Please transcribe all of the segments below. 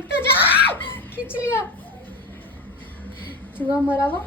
रुक तो जा, खींच लिया चूहा मरा हुआ।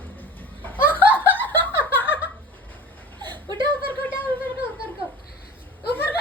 उठो ऊपर को, उठो ऊपर को, ऊपर को, ऊपर को,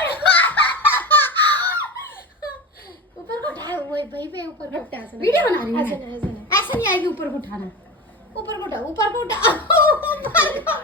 ऊपर को उठाओ। वही भाई पे ऊपर को, वीडियो बना रही हूँ मैं। ऐसा नहीं आएगी, ऊपर को उठाना, ऊपर को उठाओ, ऊपर को उठाओ, ऊपर को।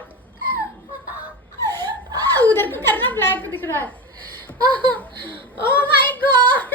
उधर को करना, ब्लैक दिख रहा है। ओह माय गॉड,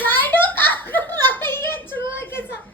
गाइडो क्या कर रही है चूहे के साथ।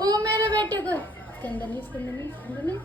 ओ मेरे बेटे को, इसके अंदर नहीं, इसके अंदर नहीं, इसके अंदर नहीं।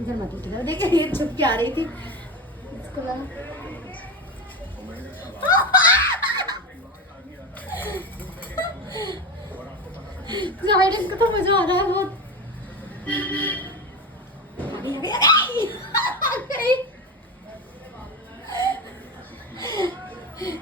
इधर मत उठा, देख ये छुप के आ रही थी इसको लगा। गाइडेंस को तो मजा आ रहा है बहुत।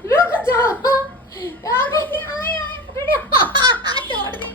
रुक जाओ, छोड़ दे।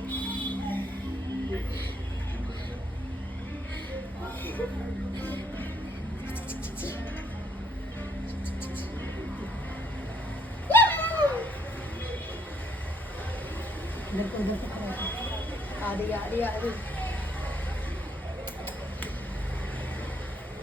आ रही, आ रही, आ रही,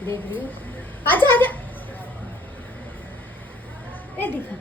देख रही हो? आजा आजा, ये दिखा।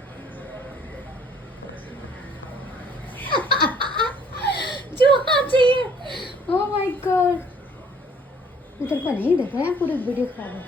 चूहा चाहिए। ओह माय गॉड, उधर का नहीं देखा है, पूरी वीडियो खराब है।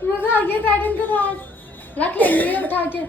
मजा आ गया गार्डन के पास, रख लेंगे उठा के।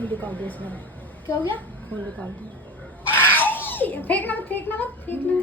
निकाल दिया इसमें, क्या हो गया? खोल निकाल दिया। फेंकना मत, फेंकना मत, फेंकना।